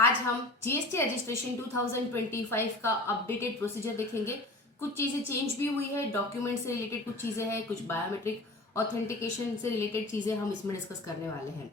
आज हम GST registration 2025 का अपडेटेड प्रोसीजर देखेंगे। कुछ चीजें चेंज भी हुई है, डॉक्यूमेंट से रिलेटेड कुछ चीजें हैं, कुछ बायोमेट्रिक ऑथेंटिकेशन से रिलेटेड चीजें हम इसमें डिस्कस करने वाले हैं।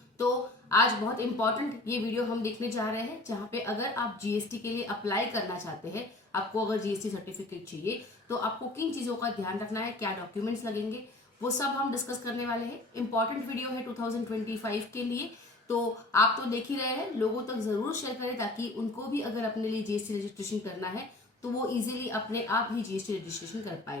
तो आज बहुत इंपॉर्टेंट ये वीडियो हम देखने जा रहे हैं, जहाँ पे अगर आप जीएसटी के लिए अप्लाई करना चाहते हैं, आपको अगर जीएसटी सर्टिफिकेट चाहिए तो आपको किन चीजों का ध्यान रखना है, क्या डॉक्यूमेंट्स लगेंगे, वो सब हम डिस्कस करने वाले हैं। इंपॉर्टेंट वीडियो है 2025 के लिए, तो आप तो देख ही रहे हैं, लोगों तक जरूर शेयर करें ताकि उनको भी अगर अपने लिए जीएसटी रजिस्ट्रेशन करना है तो वो इजीली अपने आप ही जीएसटी रजिस्ट्रेशन कर पाए।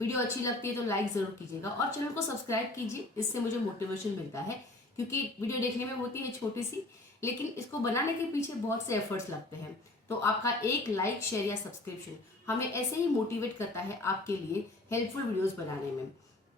वीडियो अच्छी लगती है तो लाइक जरूर कीजिएगा और चैनल को सब्सक्राइब कीजिए, इससे मुझे मोटिवेशन मिलता है। क्योंकि वीडियो देखने में होती है छोटी सी, लेकिन इसको बनाने के पीछे बहुत से एफर्ट्स लगते हैं। तो आपका एक लाइक, शेयर या सब्सक्रिप्शन हमें ऐसे ही मोटिवेट करता है आपके लिए हेल्पफुल वीडियोस बनाने में।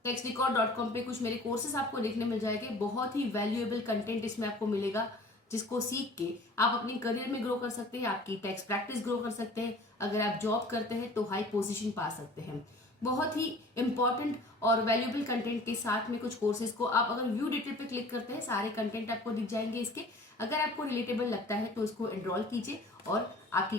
textrecord.com पे कुछ मेरे कोर्सेज आपको देखने मिल जाएंगे। बहुत ही वैल्यूएबल कंटेंट इसमें आपको मिलेगा, जिसको सीख के आप अपनी करियर में ग्रो कर सकते हैं, आपकी टैक्स प्रैक्टिस ग्रो कर सकते हैं। अगर आप जॉब करते हैं तो हाई पोजीशन पा सकते हैं। बहुत ही इंपॉर्टेंट और वैल्यूएबल कंटेंट के साथ में कुछ कोर्सेज को आप अगर व्यू डिटेल पे क्लिक करते हैं, सारे कंटेंट आपको दिख जाएंगे इसके। अगर आपको रिलेटेबल लगता है तो इसको एनरोल कीजिए और आपकी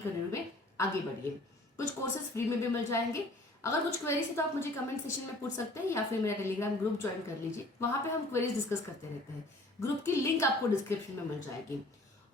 करियर में आगे बढ़िए। कुछ कोर्सेज फ्री में भी मिल जाएंगे। अगर कुछ क्वेरीज है तो आप मुझे कमेंट सेक्शन में पूछ सकते हैं, या फिर मेरा टेलीग्राम ग्रुप ज्वाइन कर लीजिए। वहां पे हम क्वेरीज डिस्कस करते रहते हैं। ग्रुप की लिंक आपको डिस्क्रिप्शन में मिल जाएगी।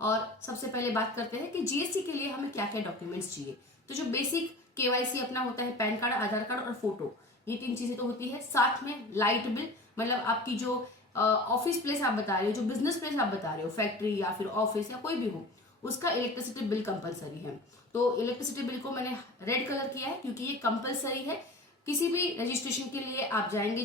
और सबसे पहले बात करते हैं कि जीएसटी के लिए हमें क्या क्या डॉक्यूमेंट्स चाहिए। तो जो बेसिक केवाईसी अपना होता है, पैन कार्ड, आधार कार्ड और फोटो, ये 3 चीजें तो होती है। साथ में लाइट बिल, मतलब आपकी जो ऑफिस प्लेस आप बता रहे हो, जो बिजनेस प्लेस आप बता रहे हो, फैक्ट्री या फिर ऑफिस या कोई भी हो, उसका इलेक्ट्रिसिटी बिल कंपलसरी है। तो इलेक्ट्रिसिटी बिल को मैंने रेड कलर किया है क्योंकि ये कंपलसरी है। किसी भी रजिस्ट्रेशन के लिए आप जाएंगे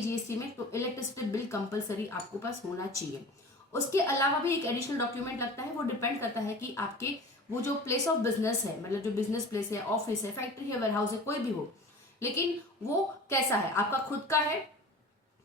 जीएसटी में तो इलेक्ट्रिसिटी बिल कंपलसरी आपको पास होना चाहिए। उसके अलावा भी एक एडिशनल डॉक्यूमेंट लगता है, वो डिपेंड करता है कि आपके वो जो प्लेस ऑफ बिजनेस है, मतलब जो बिजनेस प्लेस है, ऑफिस है, फैक्ट्री है, वेयरहाउस है, कोई भी हो, लेकिन वो कैसा है, आपका खुद का है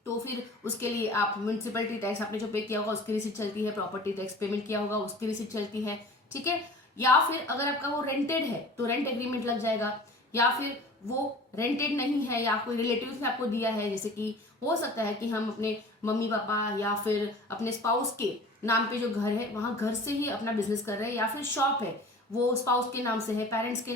तो फिर उसके लिए आप म्यूनसिपलिटी टैक्स आपने जो पे किया होगा उसकी रिसिप्ट चलती है, प्रॉपर्टी टैक्स पेमेंट किया होगा उसकी रिसिप्ट चलती है, ठीक है। या फिर अगर आपका वो रेंटेड है तो रेंट एग्रीमेंट लग जाएगा, या फिर वो रेंटेड नहीं है या कोई रिलेटिव्स ने आपको दिया है, जैसे कि हो सकता है कि हम अपने मम्मी पापा या फिर अपने स्पाउस के नाम पे जो घर है वहां घर से ही अपना बिजनेस कर रहे हैं, या फिर शॉप है वो स्पाउस के नाम से है, पेरेंट्स के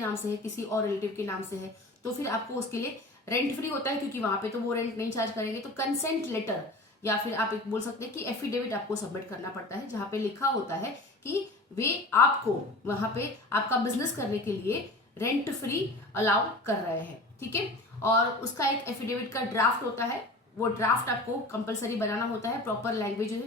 नाम से है, किसी और रिलेटिव के नाम से है, तो फिर आपको उसके लिए रेंट फ्री होता है क्योंकि वहां पे तो वो रेंट नहीं चार्ज करेंगे। तो कंसेंट लेटर या फिर आप एक बोल सकते हैं कि एफिडेविट आपको सबमिट करना पड़ता है, जहां पे लिखा होता है कि वे आपको वहां पे आपका बिजनेस करने के लिए रेंट फ्री अलाउ कर रहे हैं, ठीक है। और उसका एक एफिडेविट का ड्राफ्ट होता है, वो ड्राफ्ट आपको कंपलसरी बनाना होता है। प्रॉपर लैंग्वेज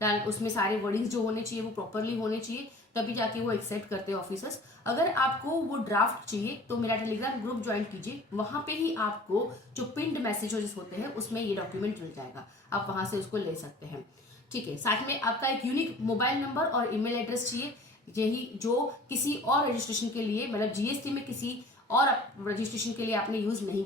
डाल, उसमें सारे वर्डिंग्स जो होने चाहिए वो प्रॉपरली होने चाहिए, तभी जाके वो एक्सेप्ट करते हैं ऑफिसर्स। अगर आपको वो ड्राफ्ट चाहिए तो मेरा टेलीग्राम ग्रुप ज्वाइन कीजिए, वहां पे ही आपको जो पिंड मैसेजेस होते हैं उसमें ये डॉक्यूमेंट मिल जाएगा, आप वहां से उसको ले सकते हैं, ठीक है। साथ में आपका एक यूनिक मोबाइल नंबर और ईमेल एड्रेस चाहिए, यही जो किसी और रजिस्ट्रेशन के लिए, मतलब जीएसटी में किसी और रजिस्ट्रेशन के लिए आपने यूज नहीं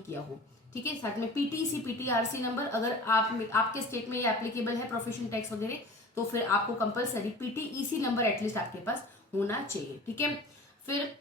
किया हो, ठीक है। साथ में पीटीसी पीटीआरसी नंबर, अगर आपके स्टेट में ये एप्लीकेबल है प्रोफेशन टैक्स वगैरह, तो फिर आपको कंपलसरी पीटीईसी नंबर एटलीस्ट आपके पास होना चाहिए, ठीक है। फिर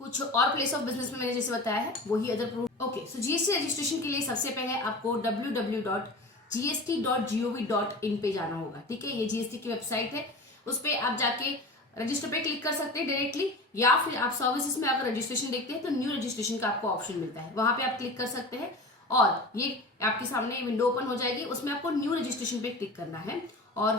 कुछ और प्लेस ऑफ बिजनेस में मैंने जैसे बताया है वही other proof. Okay, so GST registration के लिए सबसे पहले आपको www.gst.gov.in पे जाना होगा, ठीक है। ये जीएसटी की वेबसाइट है, उस पर आप जाके रजिस्टर पे क्लिक कर सकते हैं डायरेक्टली, या फिर आप सर्विसेज में अगर रजिस्ट्रेशन देखते हैं तो न्यू रजिस्ट्रेशन का आपको ऑप्शन मिलता है, वहां पे आप क्लिक कर सकते हैं और ये आपके सामने विंडो ओपन हो जाएगी। उसमें आपको न्यू रजिस्ट्रेशन पे क्लिक करना है और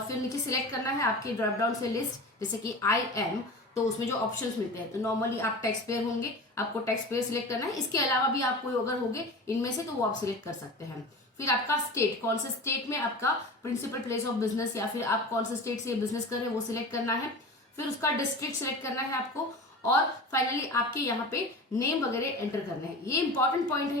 फिर नीचे सिलेक्ट करना है आपके ड्रॉप डाउन से लिस्ट, जैसे कि आई एम, तो उसमें जो ऑप्शंस मिलते हैं, तो नॉर्मली आप टैक्स पेयर होंगे, आपको टैक्स पेयर सिलेक्ट करना है। इसके अलावा भी आप कोई अगर होंगे इनमें से तो वो आप सिलेक्ट कर सकते हैं। फिर आपका स्टेट, कौन से स्टेट में आपका प्रिंसिपल प्लेस ऑफ बिजनेस या फिर आप कौन से स्टेट से बिजनेस कर रहे हैं वो सिलेक्ट करना है। फिर उसका डिस्ट्रिक्ट सिलेक्ट करना है आपको, और फाइनली आपके यहाँ पे नेम वगैरह एंटर करना है। ये इंपॉर्टेंट पॉइंट है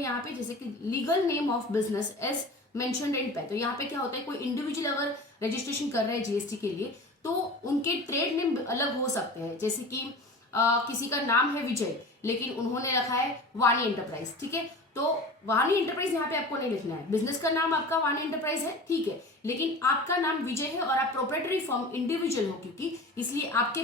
यहाँ पे, जैसे कि legal name of business as mentioned in पे। तो यहाँ पे क्या होता है, कोई इंडिविजुअल अगर रजिस्ट्रेशन कर रहे हैं जीएसटी के लिए तो उनके ट्रेड नेम अलग हो सकते हैं, जैसे कि किसी का नाम है विजय लेकिन उन्होंने रखा है वाणी एंटरप्राइज, ठीक है। तो वाणी एंटरप्राइज यहाँ पे आपको नहीं लिखना है, बिजनेस का नाम आपका वाणी एंटरप्राइज है, ठीक है, लेकिन आपका नाम विजय है और आप प्रोप्राइटरी फॉर्म इंडिविजुअल हो, क्योंकि इसलिए आपके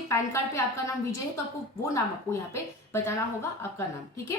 पैन कार्ड पे आपका नाम विजय है, तो आपको वो नाम आपको यहाँ पे बताना होगा, आपका नाम, ठीक है।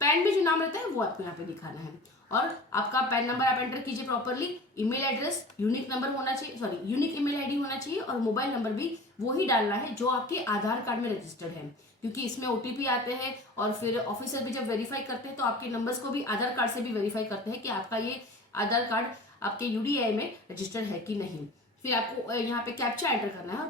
पैन में जो नाम रहता है वो आपको यहाँ पे दिखाना है, और आपका पैन नंबर आप एंटर कीजिए properly, email address unique number होना चाहिए, सॉरी यूनिक ईमेल आईडी होना चाहिए, और मोबाइल नंबर भी वो ही डालना है जो आपके आधार कार्ड में रजिस्टर्ड है, क्योंकि इसमें OTP आते हैं और फिर ऑफिसर भी जब वेरीफाई करते हैं तो आपके नंबर्स को भी आधार कार्ड से भी वेरीफाई करते हैं कि आपका ये आधार कार्ड आपके UDI में रजिस्टर्ड है कि नहीं। फिर आपको यहाँ पे कैप्चा एंटर करना है और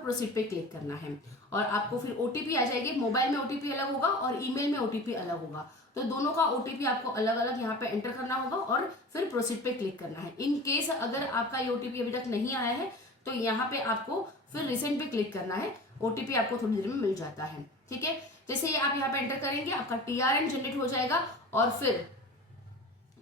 प्रोसीड पे क्लिक करना है, और आपको फिर OTP आ जाएगी। मोबाइल में OTP अलग होगा और ईमेल में OTP अलग होगा, तो दोनों का OTP आपको अलग अलग यहाँ पे एंटर करना होगा और फिर प्रोसीड पे क्लिक करना है। इन केस अगर आपका ये OTP अभी तक नहीं आया है तो यहाँ पे आपको फिर रिसेंट पे क्लिक करना है, OTP आपको थोड़ी देर में मिल जाता है। ठीक है, जैसे ये आप यहाँ पे एंटर करेंगे आपका TRN जनरेट हो जाएगा, और फिर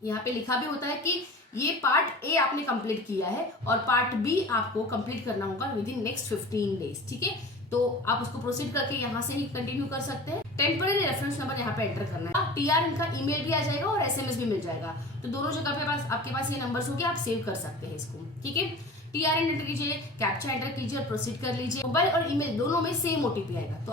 यहाँ पे लिखा भी होता है कि ये पार्ट A आपने कंप्लीट किया है और पार्ट B आपको कंप्लीट करना होगा विद इन नेक्स्ट 15 डेज। ठीक है, तो आप उसको प्रोसीड करके यहाँ से ही कंटिन्यू कर सकते हैं। टेम्पररी रेफरेंस नंबर यहाँ पे एंटर करना है। TRN का ईमेल भी आ जाएगा और SMS भी मिल जाएगा, तो दोनों जगह पे आपके पास ये नंबर्स होंगे, आप सेव कर सकते हैं इसको। ठीक है, TRN एंटर कीजिए, कैप्चा एंटर कीजिए और प्रोसीड कर लीजिए। मोबाइल और ईमेल दोनों में सेम OTP आएगा, तो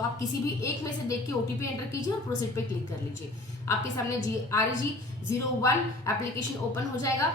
आप किसी भी एक में से देख के OTP एंटर कीजिए और प्रोसीड पे क्लिक कर लीजिए। आपके सामने REG01 एप्लीकेशन ओपन हो जाएगा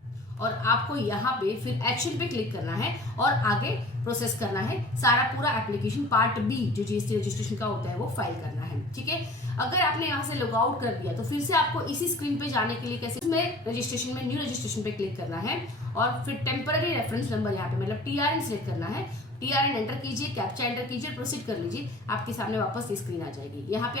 और आपको यहाँ पे फिर एक्शन पे क्लिक करना है और आगे प्रोसेस करना है। सारा पूरा एप्लीकेशन पार्ट B जो GST रजिस्ट्रेशन का होता है वो फाइल करना है। ठीक है, अगर आपने यहाँ से लॉग आउट कर दिया तो फिर से आपको इसी स्क्रीन पे जाने के लिए कैसे इसमें रजिस्ट्रेशन में न्यू रजिस्ट्रेशन पे क्लिक करना है और फिर टेम्पररी रेफरेंस नंबर यहाँ पे मतलब TRN सिलेक्ट करना है। TRN एंटर कीजिए, कैप्चा एंटर कीजिए, प्रोसीड कर लीजिए। आपके सामने वापस ये स्क्रीन आ जाएगी। यहाँ पे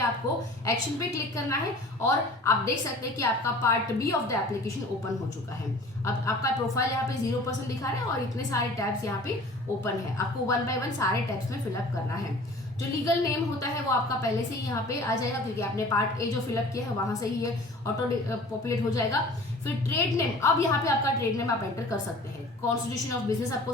आपको एक्शन पे क्लिक करना है और आप देख सकते हैं कि आपका part B of the application open हो चुका है। अब आपका प्रोफाइल यहाँ पे 0% दिखा रहा है और इतने सारे टैब्स यहाँ पे ओपन है। आपको 1 by 1 सारे टैब्स में फिलअप करना है। जो लीगल नेम होता है वो आपका पहले से ही यहाँ पे आ जाएगा, क्योंकि आपने पार्ट A जो फिलअप किया है वहां से ही ये ऑटो पॉपुलेट हो जाएगा। फिर ट्रेड नेम, अब यहाँ पे आपका ट्रेड नेम आप एंटर कर सकते हैं। कॉन्स्टिट्यूशन ऑफ बिजनेस आपको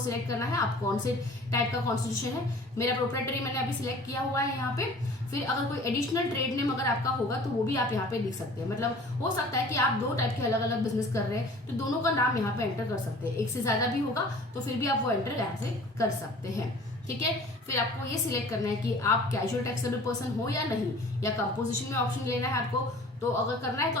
सिलेक्ट करना है, आप कौन से टाइप का कॉन्स्टिट्यूशन है। मेरा प्रोप्राइटरी मैंने अभी सिलेक्ट किया हुआ है यहाँ पे। फिर अगर कोई एडिशनल ट्रेड नेम अगर आपका होगा तो वो भी आप यहाँ पे लिख सकते हैं। मतलब हो सकता है कि आप 2 टाइप के अलग अलग बिजनेस कर रहे हैं तो दोनों का नाम यहाँ पे एंटर कर सकते हैं। एक से ज्यादा भी होगा तो फिर भी आप वो एंटर यहाँ से कर सकते हैं। ठीक है, फिर आपको ये सिलेक्ट करना है कि आप कैजुअल टैक्सेबल पर्सन हो या नहीं, या कंपोजिशन में ऑप्शन लेना है आपको। तो अगर करना है तो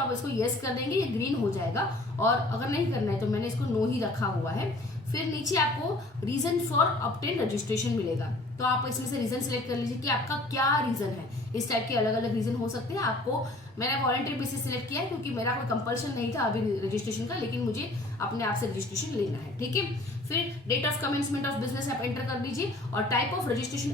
आप इसको यस कर देंगे, ये ग्रीन हो जाएगा, और अगर नहीं करना है तो मैंने इसको नो ही रखा हुआ है। फिर नीचे आपको रीजन फॉर ऑब्टेन रजिस्ट्रेशन मिलेगा, तो आप इसमें से रीजन सिलेक्ट कर लीजिए कि आपका क्या रीजन है। इस टाइप के अलग अलग रीजन हो सकते हैं। आपको मैंने वॉलंटरी बेसिस सिलेक्ट किया है क्योंकि मेरा कोई कंपल्शन नहीं था अभी रजिस्ट्रेशन का, लेकिन मुझे अपने आप से रजिस्ट्रेशन लेना है। ठीक है, फिर date of commencement of business आप एंटर कर दीजिए और टाइप ऑफ रजिस्ट्रेशन,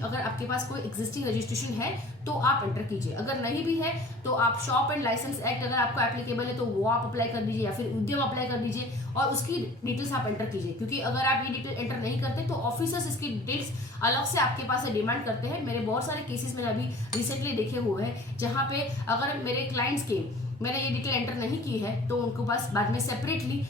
अगर आपके पास कोई एग्जिस्टिंग रजिस्ट्रेशन है तो आप एंटर कीजिए। अगर नहीं भी है तो आप शॉप एंड लाइसेंस एक्ट अगर आपको एप्लीकेबल है तो वो आप अप्लाई कर दीजिए, या फिर उद्यम अप्लाई कर दीजिए और उसकी डिटेल्स आप एंटर कीजिए। क्योंकि अगर आप ये डिटेल एंटर नहीं करते तो ऑफिसर्स इसकी डिटेल्स अलग से आपके पास से डिमांड करते हैं। मेरे बहुत सारे केसेस मैंने अभी रिसेंटली देखे हुए हैं जहाँ पे अगर मेरे क्लाइंट्स के मैंने ये डिटेल एंटर नहीं की है तो उनको पास बाद में सेपरेटली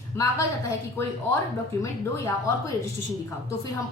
मांगा जाता है कि कोई और डॉक्यूमेंट दो या और कोई रजिस्ट्रेशन दिखाओ, तो फिर हम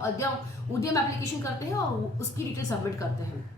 उद्यम एप्लीकेशन करते हैं और उसकी डिटेल सबमिट करते हैं।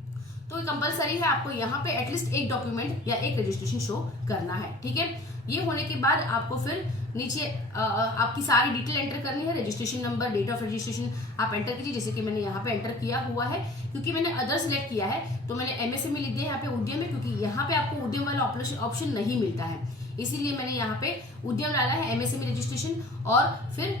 तो ये कंपलसरी है, आपको यहाँ पे एटलीस्ट एक डॉक्यूमेंट या एक रजिस्ट्रेशन शो करना है। ठीक है, ये होने के बाद आपको फिर नीचे आपकी सारी डिटेल एंटर करनी है। Registration number, date of registration आप एंटर कीजिए, जैसे कि मैंने यहाँ पे एंटर किया हुआ है। क्योंकि मैंने अदर सिलेक्ट किया है तो मैंने MSME लिख दिया यहाँ पे उद्यम में, क्योंकि यहाँ पे आपको उद्यम वाला ऑप्शन नहीं मिलता है, इसीलिए मैंने यहाँ पे उद्यम डाला है MSME रजिस्ट्रेशन। और फिर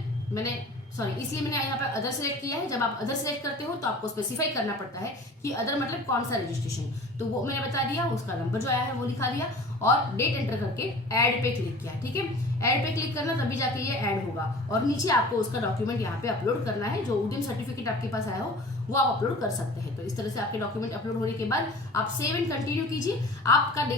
इसलिए मैंने यहाँ पे अदर सेलेक्ट किया है। जब आप अदर सेलेक्ट करते हो तो आपको स्पेसिफाई करना पड़ता है कि अदर मतलब कौन सा रजिस्ट्रेशन, तो वो मैंने बता दिया, उसका नंबर जो आया है वो लिखा दिया और डेट एंटर करके ऐड पे क्लिक किया। ठीक है, ऐड पे क्लिक करना तभी जाके ये ऐड होगा और नीचे आपको उसका डॉक्यूमेंट यहाँ पे अपलोड करना है। जो उद्यम सर्टिफिकेट आपके पास आया हो वो आप अपलोड कर सकते हैं। तो इस तरह से आपके डॉक्यूमेंट अपलोड होने के बाद आप सेव एंड कंटिन्यू कीजिए। आप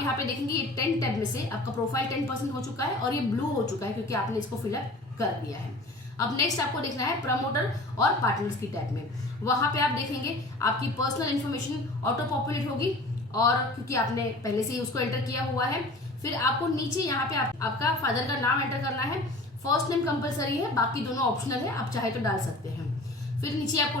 यहाँ पे देखेंगे ये 10 टैब में से आपका प्रोफाइल 10% हो चुका है और ये ब्लू हो चुका है क्योंकि आपने इसको फिलअप कर दिया है। अब नेक्स्ट आपको देखना है प्रमोटर और पार्टनर्स की टैब में। वहां पे आप देखेंगे आपकी पर्सनल इन्फॉर्मेशन ऑटो पॉपुलेट होगी, और क्योंकि आपने पहले से ही उसको एंटर किया हुआ है। फिर आपको नीचे यहाँ पे आपका फादर का नाम एंटर करना है। फर्स्ट नेम कंपलसरी है, बाकी दोनों ऑप्शनल है, आप चाहे तो डाल सकते हैं। फिर नीचे आपको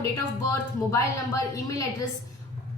date of birth, mobile number, email address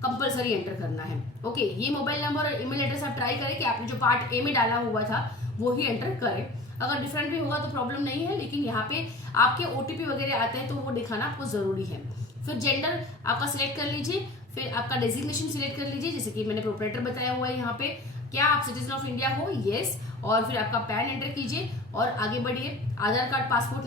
compulsory enter करना है। ओके, ये मोबाइल नंबर और ईमेल एड्रेस आप ट्राई करें कि आपने जो पार्ट ए में डाला हुआ था वो ही एंटर करें। अगर डिफरेंट भी होगा तो प्रॉब्लम नहीं है, लेकिन यहाँ पे आपके OTP वगैरह आते हैं तो वो दिखाना आपको जरूरी है। फिर जेंडर आपका सिलेक्ट कर लीजिए, फिर आपका डेजिग्नेशन सिलेक्ट कर लीजिए, जैसे कि मैंने प्रोप्राइटर बताया हुआ है यहाँ पे। क्या आप सिटीजन ऑफ इंडिया हो? यस। और फिर आपका पैन एंटर कीजिए और आगे बढ़िए। आधार कार्ड, पासपोर्ट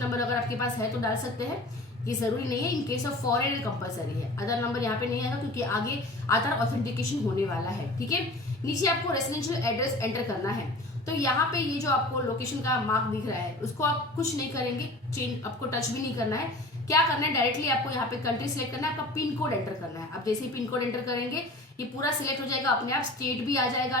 नंबर अगर आपके पास है तो डाल सकते हैं। ये जरूरी नहीं है, in case of foreign compulsory है। आधार नंबर यहाँ पे नहीं आएगा क्योंकि आगे आधार ऑथेंटिकेशन होने वाला है, ठीक है। नीचे आपको रेसिडेंशियल एड्रेस एंटर करना है। तो यहाँ पे ये जो आपको लोकेशन का मार्क दिख रहा है उसको आप कुछ नहीं करेंगे, चेंज आपको टच भी नहीं करना है। क्या करना है, डायरेक्टली आपको यहाँ पे कंट्री सिलेक्ट करना है, आपका पिन कोड एंटर करना है। आप जैसे ही पिन कोड एंटर करेंगे ये पूरा सिलेक्ट हो जाएगा अपने आप, स्टेट भी आ जाएगा,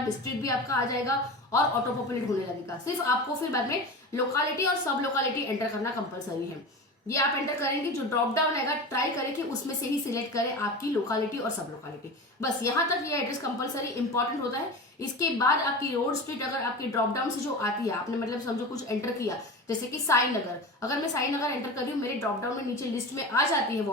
डिस्ट्रिक्ट भी आपका आ जाएगा और ऑटो पॉपुलेट होने लगेगा। सिर्फ आपको फिर बाद में लोकालिटी और सब लोकालिटी एंटर करना कंपलसरी है। ये आप एंटर करेंगे, जो ड्रॉप डाउन आएगा ट्राई करें कि उसमें से ही सिलेक्ट करें आपकी लोकालिटी और सब लोकालिटी। बस यहाँ तक ये एड्रेस कंपलसरी इंपॉर्टेंट होता है। इसके बाद आपकी रोड स्ट्रीट अगर आपकी ड्रॉप डाउन से जो आती है, आपने मतलब समझो कुछ एंटर किया जैसे कि साई नगर, अगर मैं साई नगर एंटर कर रही हूँ मेरे ड्रॉप डाउन में नीचे लिस्ट में आ जाती है वो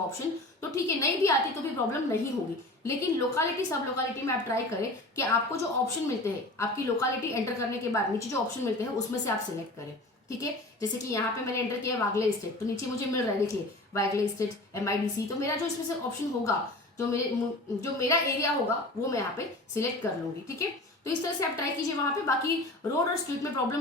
ऑप्शन, तो ठीक है, नहीं भी आती तो भी प्रॉब्लम नहीं होगी। लेकिन लोकालिटी सब लोकालिटी में आप ट्राई करें कि आपको जो ऑप्शन मिलते हैं आपकी लोकालिटी एंटर करने के बाद नीचे जो ऑप्शन मिलते हैं उसमें से आप सिलेक्ट करें, ठीक है। जैसे कि यहाँ पे मैंने एंटर किया वागले स्टेट, तो नीचे मुझे मिल रहा है देखिए वागले स्टेट MIDC, तो मेरा जो इसमें से ऑप्शन होगा जो मेरा एरिया होगा वो मैं यहाँ पे सिलेक्ट कर लूंगी, ठीक है। तो इस तरह से आप ट्राई कीजिए वहां पे। बाकी रोड और स्ट्रीट में प्रॉब्लम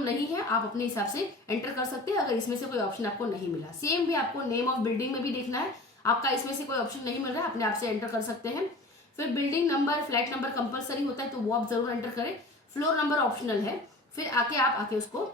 नहीं है, आप अपने हिसाब से एंटर कर सकते हैं अगर इसमें से कोई ऑप्शन आपको नहीं मिला। सेम भी आपको नेम ऑफ बिल्डिंग में भी देखना है, आपका इसमें से कोई ऑप्शन नहीं मिल रहा है अपने आप से एंटर कर सकते हैं। फिर building number, flat number compulsory होता है तो वो आप जरूर एंटर करें, फ्लोर नंबर ऑप्शनल है। फिर आके उसको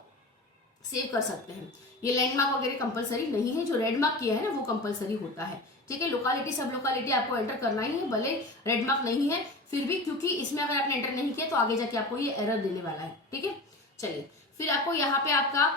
सेव कर सकते हैं। ये लैंडमार्क वगैरह कंपलसरी नहीं है, जो रेड मार्क किया है ना वो कंपलसरी होता है, ठीक है। लोकालिटी सब लोकालिटी आपको एंटर करना ही है, भले रेड मार्क नहीं है फिर भी, क्योंकि इसमें अगर आपने एंटर नहीं किया तो आगे जाके आपको ये एरर देने वाला है, ठीक है। चलिए फिर आपको यहाँ पे आपका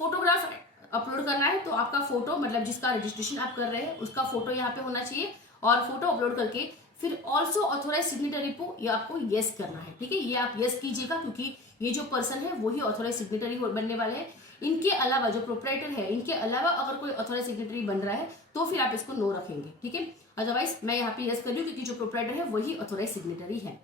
फोटोग्राफ अपलोड करना है, तो आपका फोटो मतलब जिसका रजिस्ट्रेशन आप कर रहे हैं उसका फोटो यहाँ पे होना चाहिए, और फोटो अपलोड करके फिर ऑल्सो ऑथोराइज सिग्नेटरी को ये आपको यस करना है, ठीक है। ये आप यस कीजिएगा क्योंकि ये जो पर्सन है वही ऑथोराइज सिग्नेटरी बनने वाले हैं। इनके अलावा जो प्रोप्राइटर है इनके अलावा अगर कोई ऑथोराइज सिग्नेटरी बन रहा है तो फिर आप इसको नो रखेंगे, ठीक है। अदरवाइज मैं यहाँ पे यस कर रही हूँ क्योंकि जो प्रोप्राइटर है वही ऑथोराइज सिग्नेटरी है,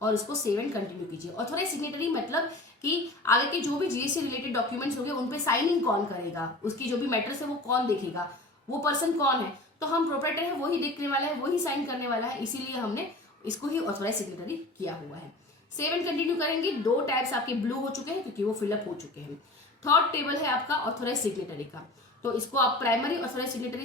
और इसको सेव एंड कंटिन्यू कीजिए। ऑथोराइज सिग्नेटरी मतलब कि आगे के जो भी GST रिलेटेड डॉक्यूमेंट्स होंगे उन पे साइनिंग कौन करेगा, उसकी जो भी मैटर्स है वो कौन देखेगा, वो पर्सन कौन है, तो हम प्रोप्राइटर है वही देखने वाला है, वही साइन करने वाला है, इसीलिए हमने इसको ही ऑथोराइज सिग्नेटरी किया हुआ है। सेव एंड कंटिन्यू करेंगे। 2 टैब्स आपके ब्लू हो चुके हैं क्योंकि वो फिलअप हो चुके हैं। थर्ड टेबल है आपका ऑथोराइज सिग्नेटरी का, तो इसको आप प्राइमरी ऑथोराइज सिग्नेटरी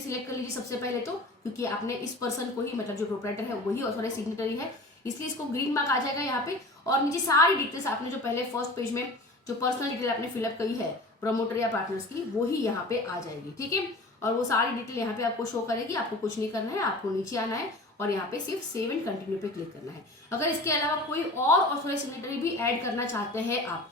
सिलेक्ट कर लीजिए सबसे पहले, तो क्योंकि आपने इस पर्सन को ही मतलब जो प्रोप्राइटर है वही ऑथोराइज सिग्नेटरी है, इसलिए इसको ग्रीन मार्क आ जाएगा यहाँ पे। और नीचे सारी डिटेल्स आपने जो पहले फर्स्ट पेज में जो पर्सनल डिटेल आपने फिलअप की है प्रमोटर या पार्टनर्स की, वो ही यहाँ पे आ जाएगी, ठीक है। और वो सारी डिटेल यहाँ पे आपको शो करेगी, आपको कुछ नहीं करना है, आपको नीचे आना है और यहाँ पे सिर्फ सेव एंड कंटिन्यू पे क्लिक करना है। अगर इसके अलावा कोई और ऑथोराइज सिग्नेटरी भी ऐड करना चाहते हैं आप,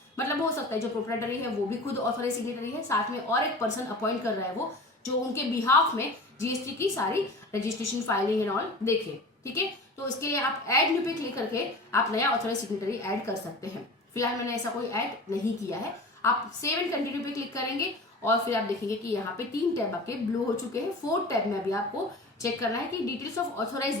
मतलब हो सकता है जो प्रोप्राइटरी है वो भी खुद ऑथोराइज सिग्नेटरी है, साथ में और एक पर्सन अपॉइंट कर रहा है वो जो उनके बिहाफ में GST की सारी रजिस्ट्रेशन फाइलिंग एंड ऑल देखे, ठीक है। तो इसके लिए आप ऐड न्यू पे क्लिक करके आप नया ऑथोराइज सिग्नेटरी ऐड कर सकते हैं। फिलहाल मैंने ऐसा कोई ऐड नहीं किया है। आप सेव एंड कंटिन्यू पे क्लिक करेंगे और फिर आप देखेंगे कि यहाँ पे 3 टैब आपके ब्लू हो चुके हैं। 4th टैब में अभी आपको चेक करना है कि डिटेल्स ऑफ ऑथोराइज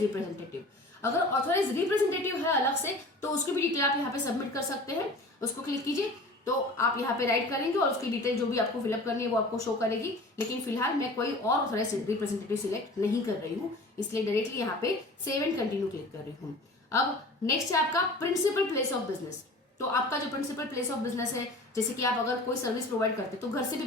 रिप्रेजेंटेटिव, अगर ऑथोराइज रिप्रेजेंटेटिव है अलग से तो उसकी भी डिटेल आप यहाँ पे सबमिट कर सकते हैं। उसको क्लिक कीजिए तो आप यहाँ पे राइट करेंगे और उसकी डिटेल जो भी आपको फिलअप करनी है वो आपको शो करेगी। लेकिन फिलहाल मैं कोई और ऑथोराइज रिप्रेजेंटेटिव सिलेक्ट नहीं कर रही हूँ, इसलिए डायरेक्टली यहाँ पे सेव एंड कंटिन्यू क्लिक कर रही हूँ। अब नेक्स्ट है आपका प्रिंसिपल प्लेस ऑफ बिजनेस। तो आपका जो प्रिंसिपल प्लेस ऑफ बिजनेस है, जैसे कि आप अगर कोई सर्विस प्रोवाइड करते हैं तो घर से भी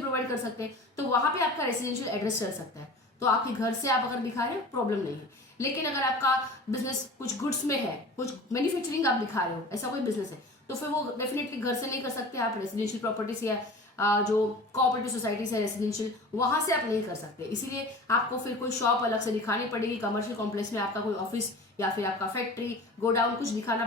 प्रोवाइड कर सकते हैं, तो वहां पे आपका रेसिडेंशियल एड्रेस चल सकता है। तो आपके घर से आप अगर दिखा रहे हैं प्रॉब्लम नहीं है। लेकिन अगर आपका बिजनेस कुछ गुड्स में है, कुछ मैन्युफैक्चरिंग आप दिखा रहे हो, ऐसा कोई बिजनेस है, तो फिर वो डेफिनेटली घर से नहीं कर सकते आप, रेसिडेंशियल प्रॉपर्टी से या जो कोऑपरेटिव सोसाइटी से रेसिडेंशियल वहां से आप नहीं कर सकते। इसीलिए आपको फिर कोई शॉप अलग से दिखानी पड़ेगी, कमर्शियल कॉम्प्लेक्स में आपका कोई ऑफिस या फिर आपका फैक्ट्री गोडाउन कुछ दिखाना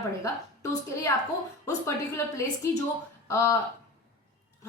पड़ेगा। तो उसके लिए आपको उस पर्टिकुलर प्लेस की जो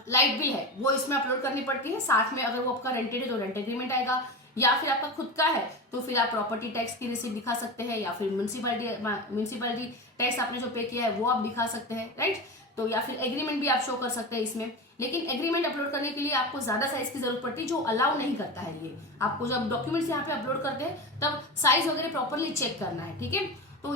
लाइट बिल है वो इसमें अपलोड करनी पड़ती है। साथ में अगर वो आपका रेंटेड है तो रेंट एग्रीमेंट आएगा, या फिर आपका खुद का है तो फिर आप प्रॉपर्टी टैक्स की रिसीट दिखा सकते हैं, या फिर म्यूनसिपैलिटी टैक्स आपने जो पे किया है वो आप दिखा सकते हैं, राइट। तो या फिर एग्रीमेंट भी आप शो कर सकते हैं इसमें। लेकिन एग्रीमेंट अपलोड करने के लिए आपको ज्यादा साइज की जरूरत पड़ती है जो अलाउ नहीं करता है ये। आपको जब डॉक्यूमेंट्स यहाँ पे अपलोड करते हैं तब साइज वगैरह प्रॉपरली चेक करना है, ठीक है। तो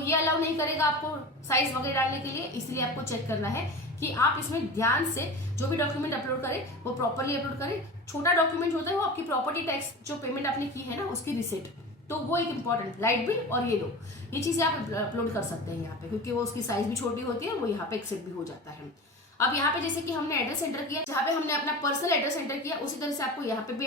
ये अलाउ नहीं करेगा आपको साइज वगैरह डालने के लिए, इसलिए आपको चेक करना है कि आप इसमें ध्यान से जो भी डॉक्यूमेंट अपलोड करें वो प्रॉपरली अपलोड करें। छोटा डॉक्यूमेंट होता है वो आपकी प्रॉपर्टी टैक्स जो पेमेंट आपने की है ना उसकी रिसिट, तो वो एक इंपॉर्टेंट लाइट बिल और ये चीजें आप अपलोड कर सकते हैं यहाँ पे, क्योंकि वो उसकी साइज भी छोटी होती है, वो यहाँ पे एक्सेप्ट भी हो जाता है। अब यहाँ पे जैसे कि हमने एड्रेस एंटर किया, जहाँ पे हमने अपना पर्सनल एड्रेस एंटर किया, उसी तरह से आपको यहाँ पे भी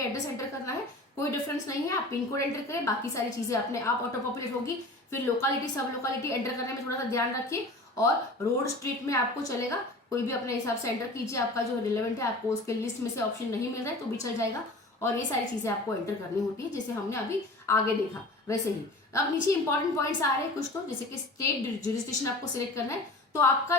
एड्रेस एंटर करना है। कोई डिफरेंस नहीं है। आप पिन कोड एंटर करें, बाकी सारी चीजें अपने आप ऑटो पॉपुलेट होगी। फिर लोकालिटी सब लोकालिटी एंटर करने में थोड़ा सा ध्यान रखिए, और रोड स्ट्रीट में आपको चलेगा, कोई भी अपने हिसाब से एंटर कीजिए। आपका जो रिलेवेंट है, आपको उसके लिस्ट में से ऑप्शन नहीं मिल रहा है तो भी चल जाएगा। और ये सारी चीजें आपको एंटर करनी होती है, जैसे हमने अभी आगे देखा वैसे ही। अब नीचे इंपॉर्टेंट पॉइंट्स आ रहे हैं कुछ, तो जैसे कि स्टेट जुरिस्डिक्शन आपको सिलेक्ट करना है, तो आपका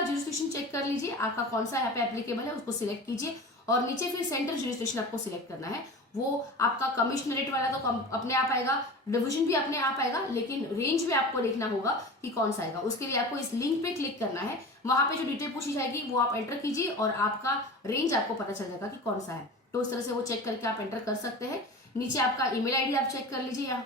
जुरिस्डिक्शन चेक कर लीजिए, आपका कौन सा यहाँ पे एप्लीकेबल है उसको सिलेक्ट कीजिए। और नीचे फिर सेंट्रल जुरिस्डिक्शन आपको सिलेक्ट करना है, वो आपका कमिश्नरेट वाला तो अपने आप आएगा, डिवीजन भी अपने आप आएगा, लेकिन रेंज में आपको देखना होगा कि कौन सा आएगा। उसके लिए आपको इस लिंक पे क्लिक करना है, वहां पे जो डिटेल पूछी जाएगी वो आप एंटर कीजिए और आपका रेंज आपको पता चल जाएगा कि कौन सा है। तो उस तरह से वो चेक करके आप एंटर कर सकते हैं। नीचे आपका ईमेल आईडी आप चेक कर लीजिए,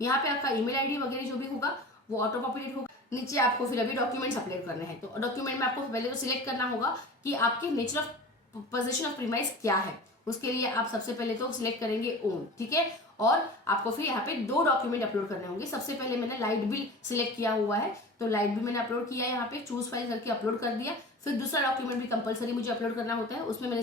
यहाँ पे आपका ईमेल आईडी वगैरह जो भी होगा वो ऑटो पॉपुलेट होगा। नीचे आपको फिर अभी डॉक्यूमेंट्स अपलोड करने हैं, तो डॉक्यूमेंट में आपको पहले तो सिलेक्ट करना होगा कि आपके nature of position of premise क्या है। उसके लिए आप सबसे पहले तो सिलेक्ट करेंगे ओन, ठीक है। और आपको फिर यहाँ पे 2 डॉक्यूमेंट अपलोड करने होंगे। सबसे पहले मैंने लाइट बिल सिलेक्ट किया हुआ है, तो लाइट बिल मैंने अपलोड किया, यहाँ पे चूज फाइल करके अपलोड कर दिया। फिर दूसरा डॉक्यूमेंट भी कंपलसरी मुझे अपलोड करना होता है, उसमें मैंने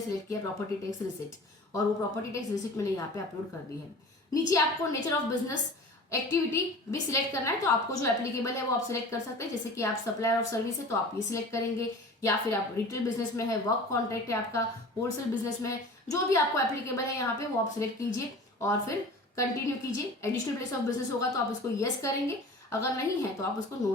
सिलेक्ट किया प्रॉपर्टी टैक्स रिसिप्ट, और वो प्रॉपर्टी टैक्स रिसिप्ट मैंने यहाँ पे अपलोड कर दी है। नीचे आपको नेचर ऑफ बिजनेस एक्टिविटी भी सिलेक्ट करना है, तो आपको जो एप्लीकेबल है वो आप सिलेक्ट कर सकते हैं। जैसे कि आप सप्लायर ऑफ सर्विस है तो आप ये सिलेक्ट करेंगे, या फिर आप रिटेल बिजनेस में है, वर्क कॉन्ट्रैक्ट है आपका, होलसेल बिजनेस में है, जो भी आपको एप्लीकेबल है यहाँ पे वो आप सिलेक्ट कीजिए और फिर कंटिन्यू कीजिए। एडिशनल प्लेस ऑफ बिजनेस होगा तो आप इसको यस करेंगे, अगर नहीं है तो आप उसको नो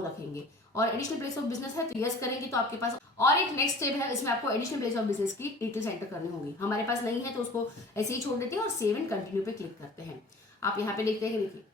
रखेंगे। और एडिशनल प्लेस ऑफ बिजनेस है तो यस करेंगे तो आपके पास और एक नेक्स्ट स्टेप है, इसमें आपको एडिशनल प्लेस ऑफ बिजनेस की डिटेल्स एंटर करनी होगी। हमारे पास नहीं है तो उसको ऐसे ही छोड़ देते हैं और सेव एंड कंटिन्यू पे क्लिक करते हैं। आप यहाँ पे देखते हैं, देखिए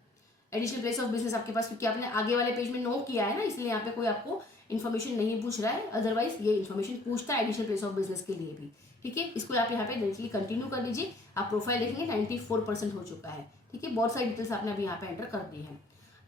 एडिशनल प्लेस ऑफ बिजनेस आपके पास, क्योंकि आपने आगे वाले पेज में नो किया है ना, इसलिए यहाँ पे कोई आपको इन्फॉर्मेशन नहीं पूछ रहा है, अदरवाइज ये इन्फॉर्मेशन पूछता है एडिशनल प्लेस ऑफ बिजनेस के लिए भी, ठीक है। इसको आप यहाँ पे डायरेक्टली कंटिन्यू कर लीजिए। आप प्रोफाइल देखेंगे 94% हो चुका है, ठीक है। बहुत सारी डिटेल्स आपने अभी यहाँ पे एंटर कर दी है।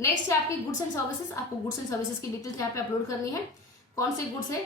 नेक्स्ट है आपकी गुड्स एंड सर्विसेज, आपको गुड्स एंड सर्विसेज की डिटेल्स यहाँ पे अपलोड करनी है, कौन से गुड्स है।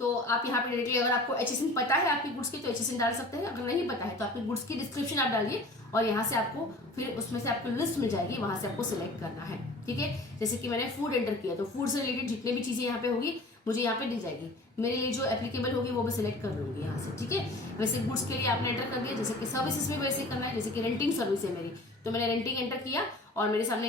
तो आप यहाँ पे डायरेक्टली, अगर आपको HSN पता है आपकी गुड्स की तो HSN डाल सकते हैं, अगर नहीं पता है तो आपकी गुड्स की डिस्क्रिप्शन आप डालिए, और यहाँ से आपको फिर उसमें से आपको लिस्ट मिल जाएगी, वहां से आपको सिलेक्ट करना है, ठीक है। जैसे कि मैंने फूड एंटर किया, तो फूड से रिलेटेड जितने भी चीजें यहाँ पे होगी मुझे यहाँ पे दी जाएगी, मेरे लिए जो एप्लीकेबल होगी वो मैं सिलेक्ट कर लूंगी यहाँ से, ठीक है। वैसे गुड्स के लिए आपने एंटर कर दिया, जैसे कि सर्विसेज में वैसे करना है, जैसे कि रेंटिंग सर्विस है मेरी, तो मैंने रेंटिंग एंटर किया और मेरे सामने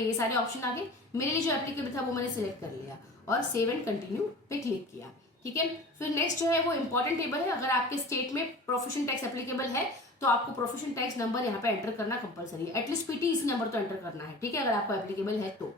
ये सारे ऑप्शन आ गए। मेरे लिए जो एप्लीकेबल था वो मैंने सिलेक्ट कर लिया और सेव एंड कंटिन्यू पे क्लिक किया, ठीक है। फिर नेक्स्ट जो है वो इंपॉर्टेंट टेबल है, अगर आपके स्टेट में प्रोफेशन टैक्स एप्लीकेबल है तो आपको प्रोफेशन टैक्स नंबर यहाँ पे एंटर करना कंपलसरी है, एटलीस्ट PTEC नंबर तो एंटर करना है, ठीक है। अगर आपको एप्लीकेबल है तो,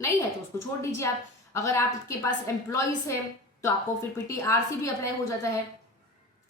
नहीं है तो उसको छोड़ दीजिए आप। अगर आपके पास एम्प्लॉइज है तो आपको फिर PTRC भी अप्लाई हो जाता है,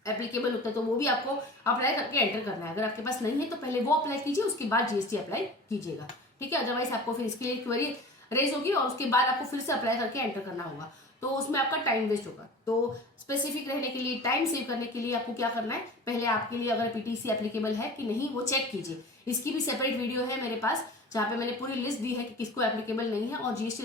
एप्लीकेबल होता है तो वो भी आपको अप्लाई करके एंटर करना है। अगर आपके पास नहीं है तो पहले वो अप्लाई कीजिए, उसके बाद GST अप्लाई कीजिएगा, ठीक है। अदरवाइज आपको फिर इसके लिए क्वेरी रेज होगी और उसके बाद आपको फिर से अप्लाई करके एंटर करना होगा, तो उसमें आपका टाइम वेस्ट होगा। तो स्पेसिफिक रहने के लिए, टाइम सेव करने के लिए आपको क्या करना है, पहले आपके लिए अगर PTC एप्लीकेबल है कि नहीं वो चेक कीजिए। इसकी भी सेपरेट वीडियो है मेरे पास जहाँ पे मैंने पूरी लिस्ट दी है कि किसको एप्लीकेबल नहीं है, और GST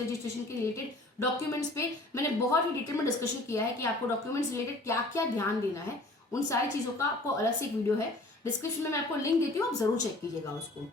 रजिस्ट्रेशन के रिलेटेड डॉक्यूमेंट्स पे मैंने बहुत ही डिटेल में डिस्कशन किया है कि आपको डॉक्यूमेंट्स रिलेटेड क्या क्या ध्यान देना है। उन सारी चीज़ों का आपको अलग से एक वीडियो है, डिस्क्रिप्शन में मैं आपको लिंक देती हूँ, आप जरूर चेक कीजिएगा उसको।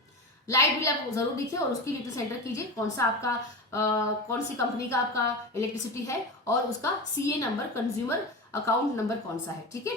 लाइट बिल आप जरूर देखिए और उसकी डिटेल्स एंटर कीजिए, कौन सा आपका कौन सी कंपनी का आपका इलेक्ट्रिसिटी है और उसका CA number, consumer account number कौन सा है, ठीक है।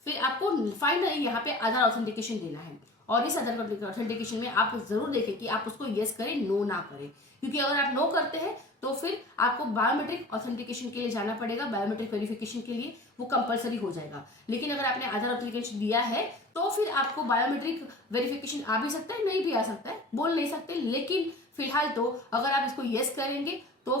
फिर आपको फाइनली यहाँ पे आधार ऑथेंटिकेशन देना है, और इस आधार ऑथेंटिकेशन में आप जरूर देखें कि आप उसको यस करें, नो ना करें, क्योंकि अगर आप नो करते हैं तो फिर आपको बायोमेट्रिक ऑथेंटिकेशन के लिए जाना पड़ेगा, बायोमेट्रिक वेरिफिकेशन के लिए वो कंपलसरी हो जाएगा। लेकिन अगर आपने आधार ऑथेंटिकेशन दिया है तो फिर आपको बायोमेट्रिक वेरिफिकेशन आ भी सकता है, नहीं भी आ सकता है, बोल नहीं सकते, लेकिन फिलहाल तो अगर आप इसको यस करेंगे तो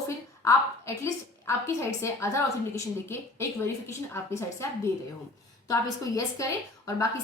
फिर आप एटलीस्ट आपकी साइड से आधार ऑथेंटिकेशन देके एक वेरिफिकेशन आपकी साइड से आप दे रहे हो, तो आप इसको यस करें और बाकी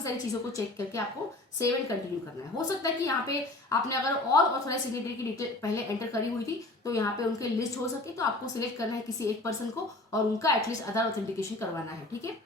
सारी चीज़ों को चेक करके आपको सेव एंड कंटिन्यू करना है। हो सकता है कि यहाँ पे आपने अगर और ऑथोराइज सिग्नेटरी की डिटेल पहले एंटर करी हुई थी तो यहाँ पे उनके लिस्ट हो सके, तो आपको सिलेक्ट करना है किसी एक पर्सन को और उनका एटलीस्ट आधार ऑथेंटिकेशन करवाना है, ठीक है।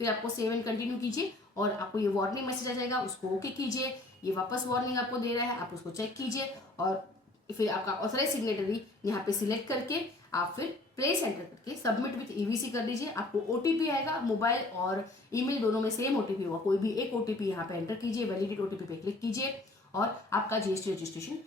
फिर आपको सेव एंड कंटिन्यू कीजिए और आपको ये वार्निंग मैसेज आ जाएगा, उसको ओके कीजिए। ये वापस वार्निंग आपको दे रहा है, आप उसको चेक कीजिए और फिर आपका ऑथराइज सिग्नेटरी यहाँ पे सिलेक्ट करके आप फिर प्लेस एंटर करके सबमिट विथ EVC कर दीजिए। आपको OTP आएगा, मोबाइल और ईमेल दोनों में सेम OTP होगा, कोई भी एक OTP यहाँ पे एंटर कीजिए, वैलिडेट OTP पे क्लिक कीजिए और आपका GST रजिस्ट्रेशन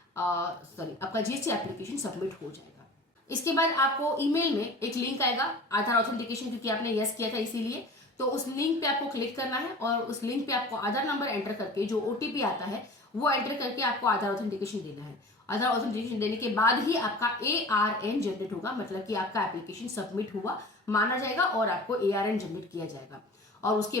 आपका GST एप्लीकेशन सबमिट हो जाएगा। इसके बाद आपको ईमेल में एक लिंक आएगा आधार ऑथेंटिकेशन, क्योंकि आपने यस किया था इसीलिए, तो उस लिंक पे आपको क्लिक करना है और उस लिंक पे आपको आधार नंबर एंटर करके जो OTP आता है वो एंटर करके आपको आधार ऑथेंटिकेशन देना है। आधार ऑथेंटिकेशन देने के बाद ही आपका ARN जनरेट होगा, मतलब कि आपका एप्लीकेशन सबमिट हुआ माना जाएगा और आपको ARN जनरेट किया जाएगा। और उसके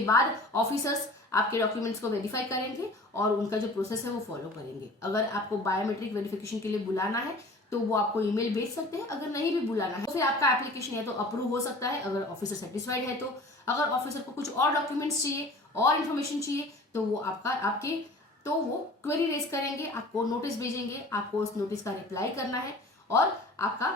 बाद ऑफिसर्स आपके डॉक्यूमेंट्स को वेरीफाई करेंगे और उनका जो प्रोसेस है वो फॉलो करेंगे। अगर आपको बायोमेट्रिक वेरिफिकेशन के लिए बुलाना है तो वो आपको ईमेल भेज सकते हैं, अगर नहीं भी बुलाना है तो फिर आपका एप्लीकेशन या तो अप्रूव हो सकता है अगर ऑफिसर सेटिस्फाइड है तो। अगर ऑफिसर को कुछ और डॉक्यूमेंट्स चाहिए और इन्फॉर्मेशन चाहिए तो वो क्वेरी रेज करेंगे, आपको नोटिस भेजेंगे, आपको उस नोटिस का रिप्लाई करना है और आपका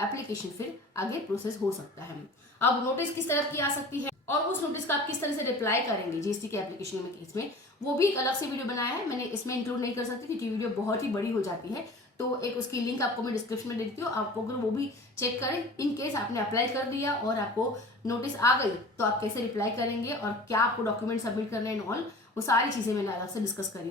एप्लीकेशन फिर आगे प्रोसेस हो सकता है। अब नोटिस किस तरह की आ सकती है और उस नोटिस का आप किस तरह से रिप्लाई करेंगे GST के एप्लीकेशन में केस में, वो भी एक अलग से वीडियो बनाया है, मैंने इसमें इंक्लूड नहीं कर सकती क्योंकि वीडियो बहुत ही बड़ी हो जाती है। तो एक उसकी लिंक आपको मैं डिस्क्रिप्शन में दे देती हूँ, आपको अगर वो भी चेक करें। इन केस आपने अप्लाई कर दिया और आपको नोटिस आ गई तो आप कैसे रिप्लाई करेंगे और क्या आपको डॉक्यूमेंट सबमिट करने एंड ऑल, वो सारी चीजें मैंने अलग से डिस्कस करी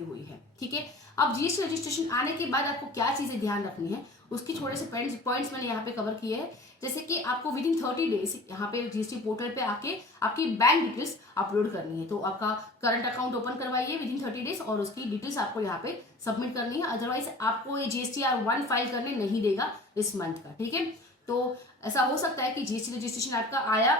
हुई है। ठीक है, अब GST रजिस्ट्रेशन आने के बाद आपको क्या चीजें ध्यान रखनी है उसकी थोड़े से पॉइंट्स मैंने यहाँ पे कवर किए हैं। जैसे कि आपको विदिन 30 डेज यहाँ पे GST पोर्टल पे आके आपकी बैंक डिटेल्स अपलोड करनी है। तो आपका करंट अकाउंट ओपन करवाइए विदिन 30 डेज और उसकी डिटेल्स आपको यहाँ पे सबमिट करनी है, अदरवाइज आपको ये GSTR1 फाइल करने नहीं देगा इस मंथ का। ठीक है, तो ऐसा हो सकता है कि GST रजिस्ट्रेशन आपका आया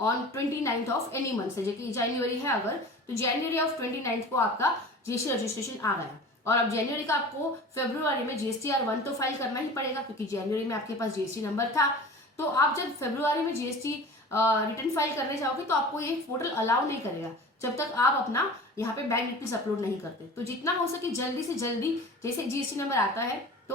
on 29th of any month से, जो कि जनवरी है अगर, तो जनवरी ऑफ 29th को आपका GST रजिस्ट्रेशन आ गया और अब जनवरी का आपको फरवरी में GSTR1 तो फाइल करना ही पड़ेगा क्योंकि जनवरी में आपके पास GST नंबर था। तो आप जब फरवरी में GST रिटर्न फाइल करने जाओगे तो आपको ये पोर्टल अलाउ नहीं करेगा जब तक आप अपना यहाँ पे बैंक डिटेल्स अपलोड नहीं करते। तो जितना हो सके जल्दी से जल्दी जैसे GST नंबर आता है तो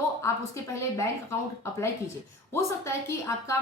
आप उसके पहले बैंक अकाउंट अप्लाई कीजिए। हो सकता है कि आपका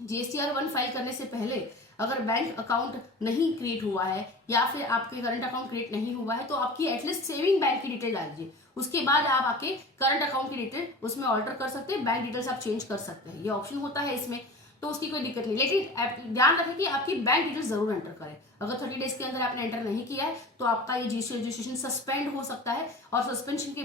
GSTR1 फाइल करने से पहले अगर बैंक अकाउंट नहीं क्रिएट हुआ है या फिर आपके करंट अकाउंट क्रिएट नहीं हुआ है तो आपकी एटलीस्ट सेविंग बैंक की डिटेल डाल दीजिए, उसके बाद आप आके करंट अकाउंट की डिटेल उसमें ऑल्टर कर सकते हैं, बैंक डिटेल्स आप चेंज कर सकते हैं, ये ऑप्शन होता है इसमें, तो उसकी कोई दिक्कत नहीं। लेकिन ध्यान रखें कि आपकी बैंक डिटेल्स जरूर एंटर करें। अगर 30 डेज के अंदर आपने एंटर नहीं किया है तो आपका ये GST रजिस्ट्रेशन सस्पेंड हो सकता है और सस्पेंशन के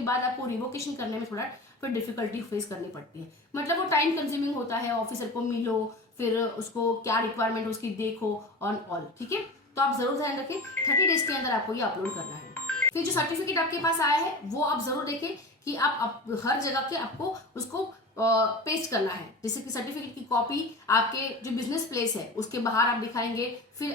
बाद आपको रिवोकेशन करने में थोड़ा फिर डिफिकल्टी फेस करनी पड़ती है, मतलब वो टाइम कंज्यूमिंग होता है, ऑफिसर को मिलो फिर उसको क्या रिक्वायरमेंट उसकी देखो ऑन ऑल। ठीक है, तो आप जरूर ध्यान रखें 30 डेज के अंदर आपको ये अपलोड करना है। फिर जो सर्टिफिकेट आपके पास आया है वो आप जरूर देखें कि आप हर जगह के आपको उसको पेस्ट करना है। जैसे कि सर्टिफिकेट की कॉपी आपके जो बिजनेस प्लेस है उसके बाहर आप दिखाएंगे, फिर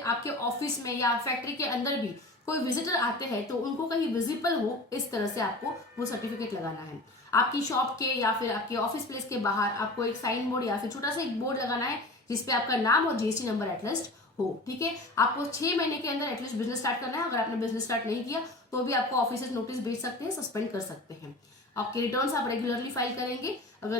आपके ऑफिस में या फैक्ट्री के अंदर भी कोई विजिटर आते हैं तो उनको कहीं विजिबल हो इस तरह से आपको वो सर्टिफिकेट लगाना है। आपकी शॉप के या फिर आपके ऑफिस प्लेस के बाहर आपको एक साइन बोर्ड या फिर छोटा सा एक बोर्ड लगाना है जिसपे आपका नाम और GST नंबर एटलीस्ट हो। ठीक है, आपको 6 महीने के अंदर एटलीस्ट बिजनेस स्टार्ट करना है। अगर आपने बिजनेस स्टार्ट नहीं किया तो भी आपको ऑफिसर्स नोटिस भेज सकते हैं, सस्पेंड कर सकते हैं। आपके रिटर्न्स आप रेगुलरली फाइल करेंगे, अगर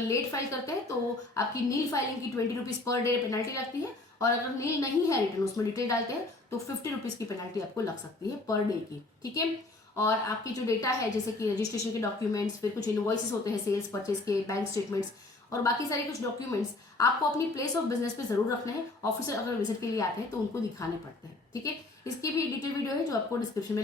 लेट फाइल करते हैं तो आपकी नील फाइलिंग की 20 रुपीज पर डे पेनल्टी लगती है और अगर नील नहीं है रिटर्न उसमें डिटेल डालते हैं तो 50 रुपीज की पेनल्टी आपको लग सकती है पर डे की। ठीक है, और आपकी जो डेटा है जैसे कि रजिस्ट्रेशन के डॉक्यूमेंट्स, फिर कुछ इनवॉइसेस होते हैं सेल्स परचेज के, बैंक स्टेटमेंट्स और बाकी सारे कुछ डॉक्यूमेंट्स आपको अपनी प्लेस ऑफ बिजनेस पे जरूर रखने हैं। ऑफिसर अगर विजिट के लिए आते हैं तो उनको दिखाने पड़ते हैं। ठीक है, इसकी भी डिटेल वीडियो है जो आपको डिस्क्रिप्शन में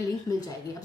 लिंक मिल जाएगी, आप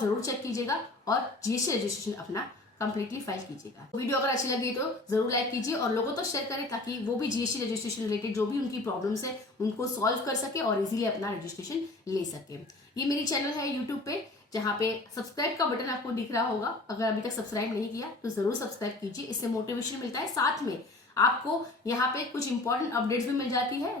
जरूर चेक कीजिएगा और GST रजिस्ट्रेशन अपना कंप्लीटली फाइल कीजिएगा। वीडियो अगर अच्छी लगी तो जरूर लाइक कीजिए और लोगों तो शेयर करें ताकि वो भी GST रजिस्ट्रेशन रिलेटेड जो भी उनकी प्रॉब्लम्स है उनको सॉल्व कर सके और इजीली अपना रजिस्ट्रेशन ले सके। ये मेरी चैनल है यूट्यूब पे जहाँ पे सब्सक्राइब का बटन आपको दिख रहा होगा, अगर अभी तक सब्सक्राइब नहीं किया तो जरूर सब्सक्राइब कीजिए, इससे मोटिवेशन मिलता है। साथ में आपको यहाँ पे कुछ इंपॉर्टेंट अपडेट्स भी मिल जाती है,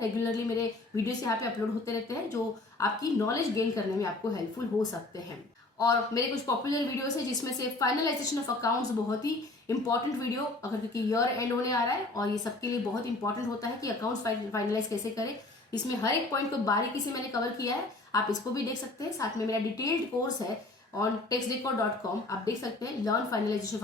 रेगुलरली मेरे वीडियोस यहाँ पे अपलोड होते रहते हैं जो आपकी नॉलेज गेन करने में आपको हेल्पफुल हो सकते हैं। और मेरे कुछ पॉपुलर वीडियोस है जिसमें से फाइनलाइजेशन ऑफ अकाउंट्स बहुत ही इंपॉर्टेंट वीडियो, अगर क्योंकि ईयर एंड होने आ रहा है और ये सबके लिए बहुत इंपॉर्टेंट होता है कि अकाउंट्स फाइनलाइज कैसे करें। इसमें हर एक पॉइंट को बारीकी से मैंने कवर किया है, आप इसको भी देख सकते हैं। साथ में मेरा डिटेल्ड कोर्स है ऑन taxdecor.com, आप देख सकते हैं learn finalisation of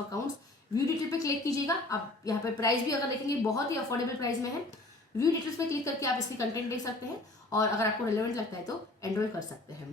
accounts. View detail पे क्लिक कीजिएगा, आप यहाँ पे प्राइस भी अगर देखेंगे बहुत ही अफोर्डेबल प्राइस में है। व्यू डिटेल्स पे क्लिक करके आप इसकी कंटेंट देख सकते हैं और अगर आपको रिलेवेंट लगता है तो एनरोल कर सकते हैं।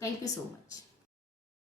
Thank you so much.